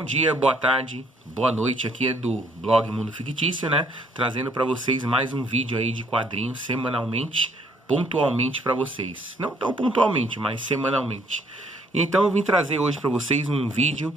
Bom dia, boa tarde, boa noite, aqui é do blog Mundo Fictício, né? Trazendo para vocês mais um vídeo aí de quadrinhos semanalmente, pontualmente para vocês. Não tão pontualmente, mas semanalmente. Então eu vim trazer hoje para vocês um vídeo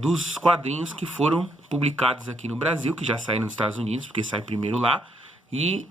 dos quadrinhos que foram publicados aqui no Brasil, que já saíram nos Estados Unidos, porque sai primeiro lá. E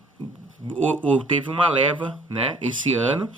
teve uma leva, né, esse ano,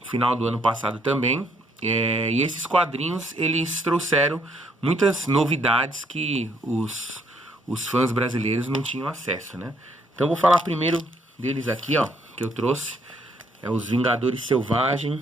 final do ano passado também. E esses quadrinhos, eles trouxeram muitas novidades que os fãs brasileiros não tinham acesso, né? Então eu vou falar primeiro deles aqui, ó, que eu trouxe. É os Vingadores Selvagem,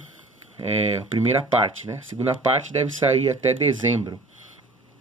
a primeira parte, né? A segunda parte deve sair até dezembro,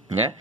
né?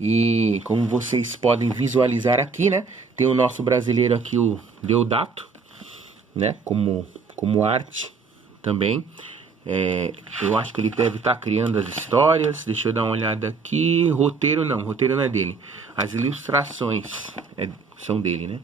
E como vocês podem visualizar aqui, né? Tem o nosso brasileiro aqui, o Deodato, né? Como arte também. Eu acho que ele deve estar criando as histórias. Deixa eu dar uma olhada aqui. Roteiro não é dele. As ilustrações são dele, né?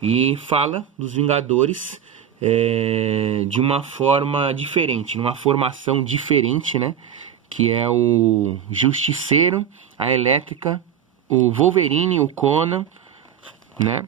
E fala dos Vingadores de uma forma diferente, numa formação diferente, né? Que é o Justiceiro, a Elétrica, o Wolverine, o Conan, né?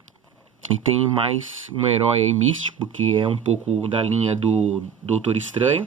E tem mais um herói aí místico, que é um pouco da linha do Doutor Estranho.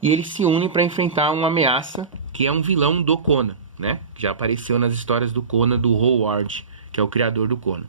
E eles se unem para enfrentar uma ameaça, que é um vilão do Conan, né? Já apareceu nas histórias do Conan, do Howard, que é o criador do Conan.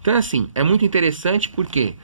Então, assim, é muito interessante porque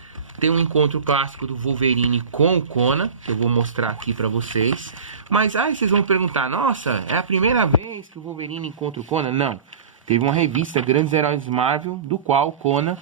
tem um encontro clássico do Wolverine com o Conan, que eu vou mostrar aqui para vocês. Mas aí vocês vão perguntar, nossa, é a primeira vez que o Wolverine encontra o Conan? Não. Teve uma revista, Grandes Heróis Marvel, do qual o Conan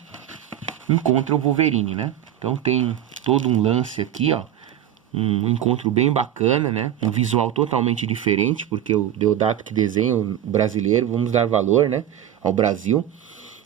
encontra o Wolverine, né? Então tem todo um lance aqui, ó. Um encontro bem bacana, né? Um visual totalmente diferente, porque o Deodato que desenha, o brasileiro, vamos dar valor, né? Ao Brasil.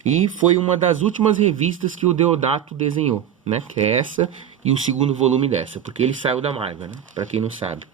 E foi uma das últimas revistas que o Deodato desenhou, né? Que é essa e o segundo volume dessa, porque ele saiu da Marvel, né? Pra quem não sabe.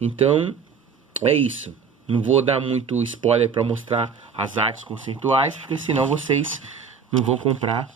Então, é isso. Não vou dar muito spoiler para mostrar as artes conceituais, porque senão vocês não vão comprar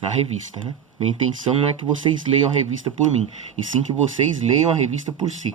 na revista, né? Minha intenção não é que vocês leiam a revista por mim, e sim que vocês leiam a revista por si.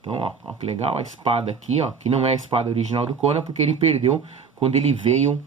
Então, ó que legal a espada aqui, ó, que não é a espada original do Conan, porque ele perdeu quando ele veio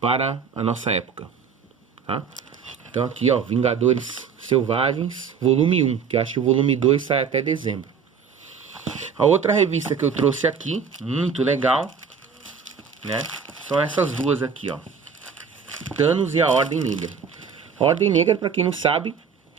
para a nossa época, tá? Então aqui, ó, Vingadores Selvagens, volume 1, que eu acho que o volume 2 sai até dezembro. A outra revista que eu trouxe aqui, muito legal, né? São essas duas aqui, ó. Thanos e a Ordem Negra. A Ordem Negra, para quem não sabe,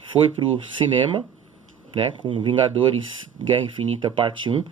foi pro cinema, né? Com Vingadores Guerra Infinita parte 1,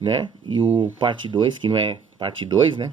né? E o parte 2, que não é parte 2, né?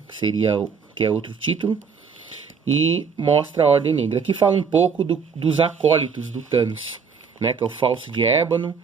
Que é outro título. E mostra a Ordem Negra. Aqui fala um pouco dos acólitos do Thanos, né? Que é o Falso de Ébano,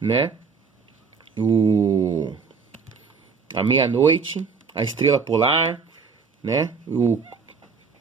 né? A Meia-Noite, a Estrela Polar, né? O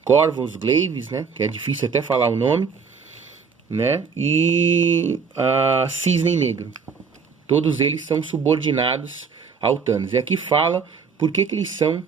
Corvus Glaives, né? Que é difícil até falar o nome, né? E a Cisne Negro. Todos eles são subordinados ao Thanos. E aqui fala por que eles são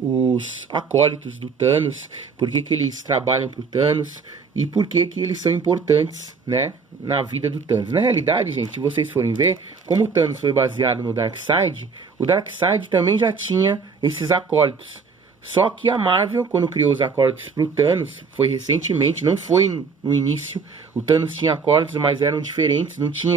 os acólitos do Thanos, por que eles trabalham para o Thanos e por que eles são importantes, né, na vida do Thanos. Na realidade, gente, se vocês forem ver, como o Thanos foi baseado no Darkseid, o Darkseid também já tinha esses acólitos. Só que a Marvel, quando criou os acólitos para o Thanos, foi recentemente, não foi no início. O Thanos tinha acólitos, mas eram diferentes, não tinha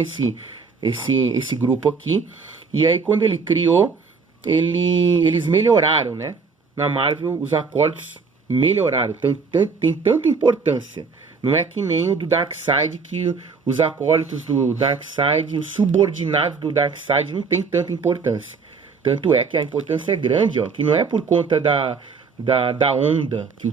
esse grupo aqui. E aí, quando ele criou, eles melhoraram, né? Na Marvel, os acólitos melhoraram, tem tanta importância. Não é que nem o do Darkseid, que os acólitos do Darkseid, os subordinados do Darkseid, não tem tanta importância. Tanto é que a importância é grande, ó, que não é por conta da onda que o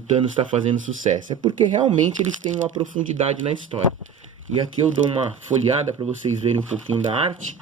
Thanos está fazendo sucesso, é porque realmente eles têm uma profundidade na história. E aqui eu dou uma folheada para vocês verem um pouquinho da arte.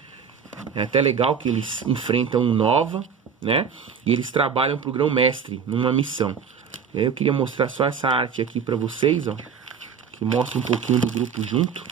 É até legal que eles enfrentam um Nova, né? E eles trabalham para o Grão-Mestre numa missão. E aí eu queria mostrar só essa arte aqui para vocês, ó, que mostra um pouquinho do grupo junto,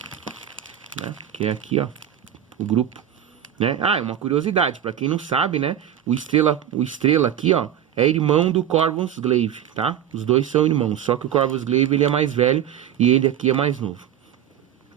né? Que é aqui, ó, o grupo. Né? Uma curiosidade, para quem não sabe, né? O Estrela aqui, ó, é irmão do Corvus Glaive, tá? Os dois são irmãos, só que o Corvus Glaive ele é mais velho e ele aqui é mais novo.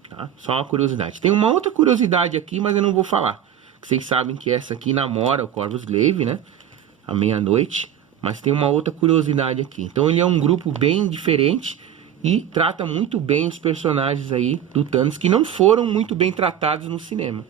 Tá? Só uma curiosidade. Tem uma outra curiosidade aqui, mas eu não vou falar. Vocês sabem que essa aqui namora o Corvus Glaive, né? à meia-noite. Mas tem uma outra curiosidade aqui. Então ele é um grupo bem diferente e trata muito bem os personagens aí do Thanos, que não foram muito bem tratados no cinema.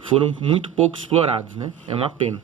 Foram muito pouco explorados, né? É uma pena.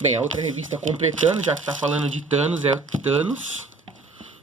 Bem, a outra revista completando, já que tá falando de Thanos, é Thanos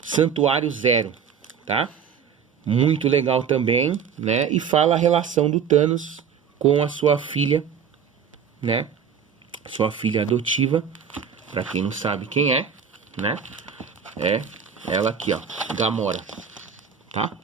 Santuário Zero, tá? Muito legal também, né? E fala a relação do Thanos com a sua filha, né? Sua filha adotiva, pra quem não sabe quem é, né? É ela aqui, ó, Gamora, tá?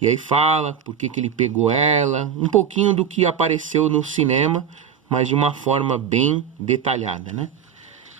E aí fala por que ele pegou ela, um pouquinho do que apareceu no cinema, mas de uma forma bem detalhada, né?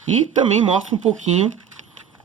E também mostra um pouquinho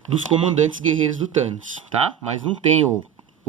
dos comandantes guerreiros do Thanos, tá? Mas não tem o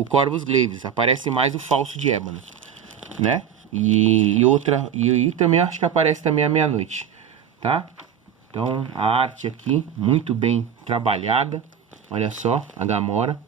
Corvus Glaives, aparece mais o Falso de Ébano, né? E também acho que aparece também à meia-noite, tá? Então a arte aqui muito bem trabalhada, olha só a Gamora,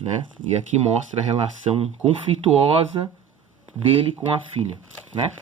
né? E aqui mostra a relação conflituosa dele com a filha, né?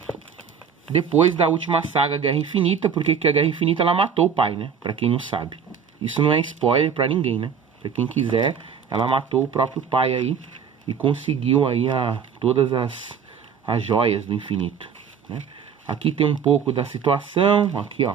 Depois da última saga Guerra Infinita, porque que a Guerra Infinita ela matou o pai, né? Pra quem não sabe. Isso não é spoiler pra ninguém, né? Pra quem quiser, ela matou o próprio pai aí e conseguiu aí todas as joias do infinito, né? Aqui tem um pouco da situação, aqui ó,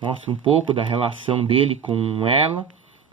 mostra um pouco da relação dele com ela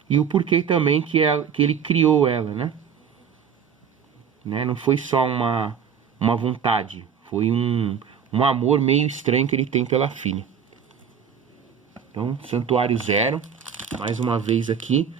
e o porquê também que ele criou ela, né? Não foi só uma vontade, foi um amor meio estranho que ele tem pela filha. Então, Santuário Zero, mais uma vez aqui,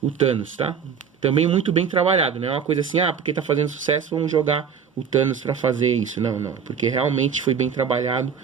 o Thanos, tá? Também muito bem trabalhado, não é uma coisa assim, porque tá fazendo sucesso, vamos jogar o Thanos pra fazer isso. Não, não, porque realmente foi bem trabalhado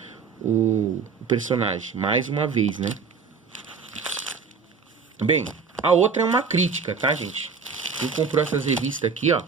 o personagem, mais uma vez, né? Bem, a outra é uma crítica, tá, gente? Quem comprou essas revistas aqui, ó,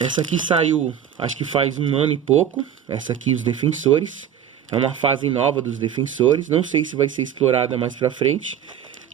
essa aqui saiu, acho que faz 1 ano e pouco. Essa aqui, Os Defensores. É uma fase nova dos Defensores. Não sei se vai ser explorada mais pra frente.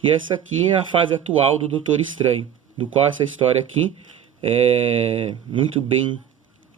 E essa aqui é a fase atual do Doutor Estranho. Do qual essa história aqui é muito bem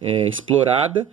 explorada,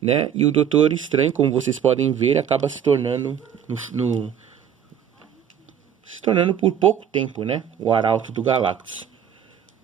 né? E o Doutor Estranho, como vocês podem ver, acaba se tornando se tornando por pouco tempo, né? O Arauto do Galactus.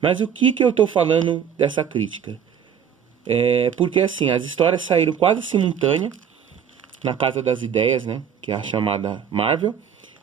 Mas o que eu tô falando dessa crítica? Porque assim, as histórias saíram quase simultânea na Casa das Ideias, né? Que é a chamada Marvel.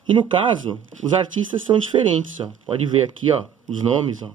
E no caso, os artistas são diferentes, ó. Pode ver aqui, ó, os nomes, ó.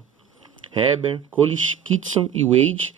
Heber, Cole Kitson e Wade.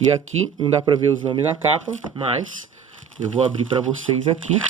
E aqui não dá pra ver os nomes na capa, mas eu vou abrir pra vocês aqui.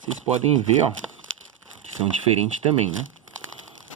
Vocês podem ver, ó, que são diferentes também, né?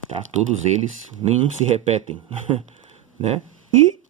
Tá? Todos eles, nenhum se repetem, né? E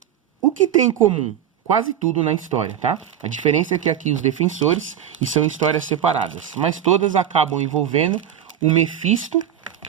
o que tem em comum? Quase tudo na história, tá? A diferença é que aqui os Defensores e são histórias separadas, mas todas acabam envolvendo o Mephisto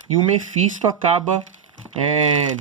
e o Mephisto acaba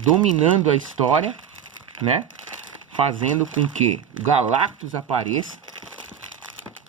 dominando a história, né? Fazendo com que o Galactus apareça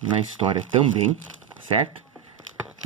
na história também, certo?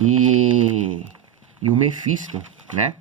E o Mephisto, né?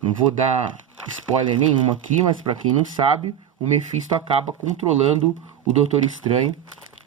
Não vou dar spoiler nenhum aqui, mas para quem não sabe, o Mephisto acaba controlando o Doutor Estranho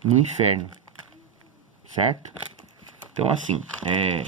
no inferno, certo? Então assim, é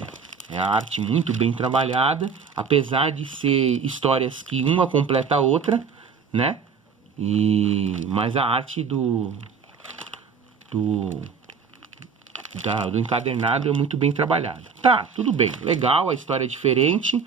a arte muito bem trabalhada, apesar de ser histórias que uma completa a outra, né? Mas a arte do encadernado é muito bem trabalhada. Tá, tudo bem, legal, a história é diferente,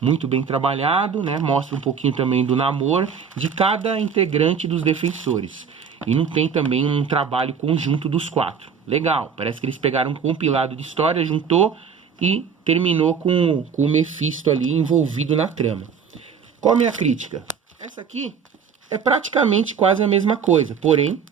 muito bem trabalhado, né? Mostra um pouquinho também do namoro de cada integrante dos Defensores. E não tem também um trabalho conjunto dos 4. Legal, parece que eles pegaram um compilado de história, juntou e terminou com o Mephisto ali envolvido na trama. Qual a minha crítica? Essa aqui é praticamente quase a mesma coisa, porém,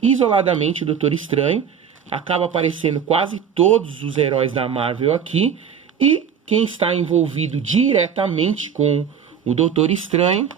isoladamente o Doutor Estranho acaba aparecendo quase todos os heróis da Marvel aqui e quem está envolvido diretamente com o Doutor Estranho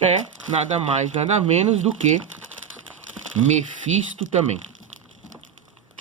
é nada mais, nada menos do que Mephisto também.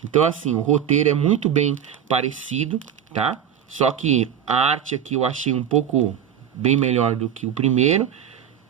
Então assim, o roteiro é muito bem parecido, tá? Só que a arte aqui eu achei um pouco bem melhor do que o primeiro.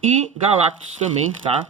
E Galactus também, tá?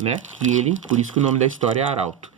Né? Que por isso que o nome da história é Arauto.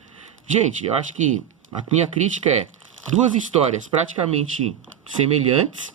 Gente, eu acho que a minha crítica é duas histórias praticamente semelhantes,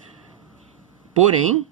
porém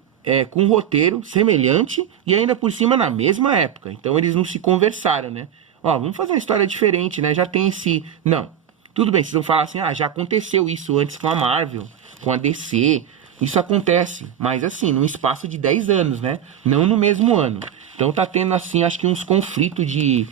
com um roteiro semelhante e ainda por cima na mesma época. Então eles não se conversaram, né? Ó, vamos fazer uma história diferente, né? Já tem esse... Não, tudo bem, vocês vão falar assim, já aconteceu isso antes com a Marvel, com a DC. Isso acontece, mas assim, num espaço de 10 anos, né? Não no mesmo ano. Então tá tendo assim, acho que uns conflitos de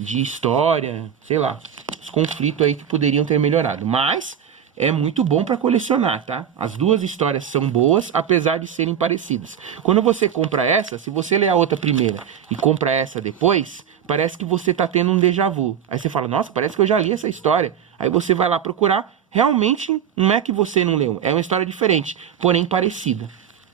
história, sei lá, os conflitos aí que poderiam ter melhorado. Mas é muito bom para colecionar, tá? As duas histórias são boas, apesar de serem parecidas. Quando você compra essa, se você ler a outra primeira e compra essa depois, parece que você tá tendo um déjà vu. Aí você fala, nossa, parece que eu já li essa história. Aí você vai lá procurar, realmente não é que você não leu, é uma história diferente, porém parecida,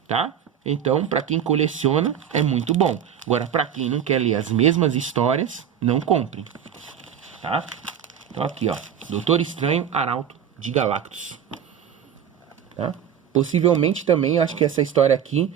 tá? Então, para quem coleciona, é muito bom. Agora, para quem não quer ler as mesmas histórias, não compre, tá? Então aqui, ó, Doutor Estranho, Arauto de Galactus, tá? Possivelmente também, acho que essa história aqui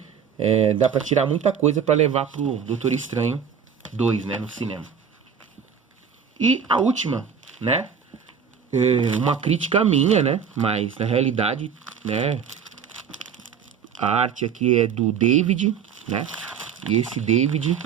dá para tirar muita coisa para levar pro Doutor Estranho 2, né, no cinema. E a última, né, uma crítica minha, né, mas na realidade, né, a arte aqui é do David, né? E esse David,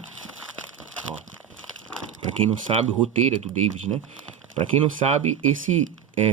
ó, pra quem não sabe, o roteiro é do David, né? Pra quem não sabe, esse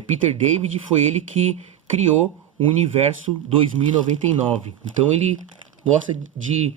Peter David foi ele que criou o universo 2099. Então ele gosta de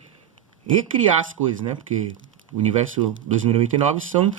recriar as coisas, né? Porque o universo 2099 são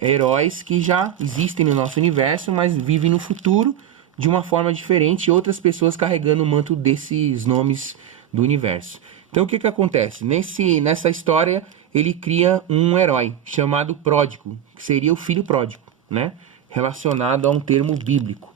heróis que já existem no nosso universo, mas vivem no futuro de uma forma diferente e outras pessoas carregando o manto desses nomes do universo. Então o que que acontece? Nessa história ele cria um herói chamado Pródigo, que seria o filho pródigo, né? Relacionado a um termo bíblico.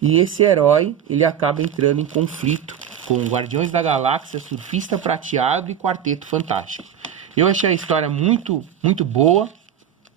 E esse herói, ele acaba entrando em conflito com Guardiões da Galáxia, Surfista Prateado e Quarteto Fantástico. Eu achei a história muito, muito boa,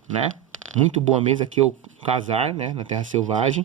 né? Muito boa mesmo. Aqui é o Khazar, né? Na Terra Selvagem,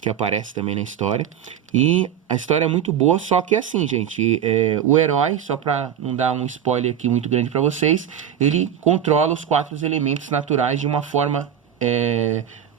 que aparece também na história. E a história é muito boa, só que assim, gente, o herói, só para não dar um spoiler aqui muito grande para vocês, ele controla os 4 elementos naturais de uma forma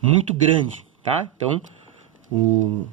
muito grande, tá? Então, o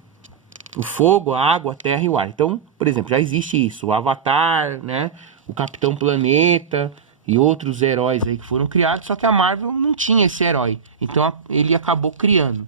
fogo, a água, a terra e o ar. Então, por exemplo, já existe isso, o Avatar, né? O Capitão Planeta e outros heróis aí que foram criados, só que a Marvel não tinha esse herói, então ele acabou criando.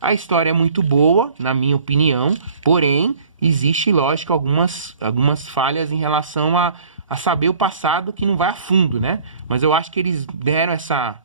A história é muito boa, na minha opinião, porém, existe, lógico, algumas falhas em relação a saber o passado que não vai a fundo, né? Mas eu acho que eles deram essa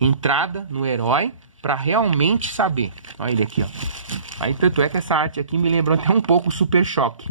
entrada no herói para realmente saber. Olha ele aqui, ó. Aí, tanto é que essa arte aqui me lembrou até um pouco Super Choque,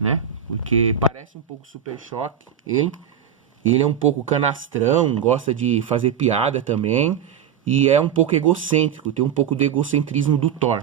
né? Porque parece um pouco Super Choque, ele é um pouco canastrão, gosta de fazer piada também. E é um pouco egocêntrico, tem um pouco do egocentrismo do Thor,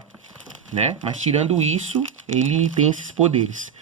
né? Mas tirando isso, ele tem esses poderes.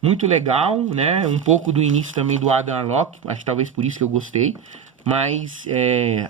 Muito legal, né? Um pouco do início também do Adam Warlock, acho que talvez por isso que eu gostei. Mas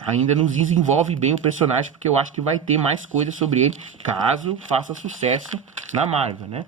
ainda nos desenvolve bem o personagem, porque eu acho que vai ter mais coisas sobre ele, caso faça sucesso na Marvel, né?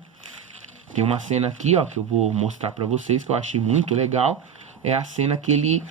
Tem uma cena aqui, ó, que eu vou mostrar pra vocês, que eu achei muito legal. É a cena que ele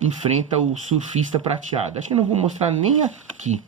enfrenta o Surfista Prateado. Acho que eu não vou mostrar nem aqui.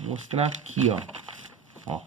Vou mostrar aqui, ó. Ó.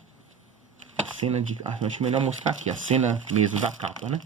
A cena de... acho melhor mostrar aqui. A cena mesmo da capa, né?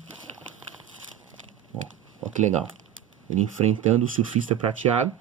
Ó que legal. Ele enfrentando o Surfista Prateado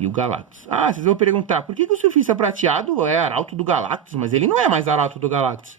e o Galactus. Ah, vocês vão perguntar, por que o Surfista Prateado é Arauto do Galactus? Mas ele não é mais Arauto do Galactus.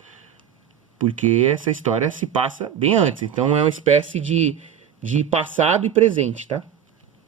Porque essa história se passa bem antes. Então é uma espécie de passado e presente, tá?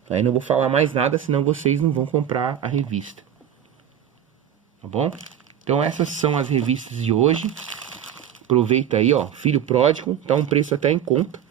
Aí não vou falar mais nada, senão vocês não vão comprar a revista. Tá bom? Então essas são as revistas de hoje. Aproveita aí, ó. Filho Pródigo. Tá um preço até em conta.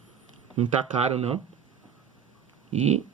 Não tá caro, não. E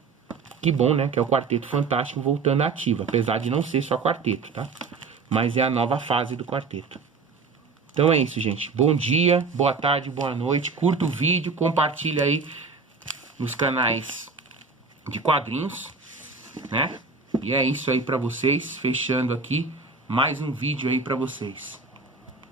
que bom, né? Que é o Quarteto Fantástico voltando à ativa. Apesar de não ser só quarteto, tá? Mas é a nova fase do quarteto. Então é isso, gente. Bom dia, boa tarde, boa noite. Curta o vídeo, compartilha aí nos canais de quadrinhos, né? E é isso aí pra vocês. Fechando aqui mais um vídeo aí pra vocês.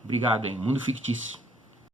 Obrigado aí, Mundo Fictício.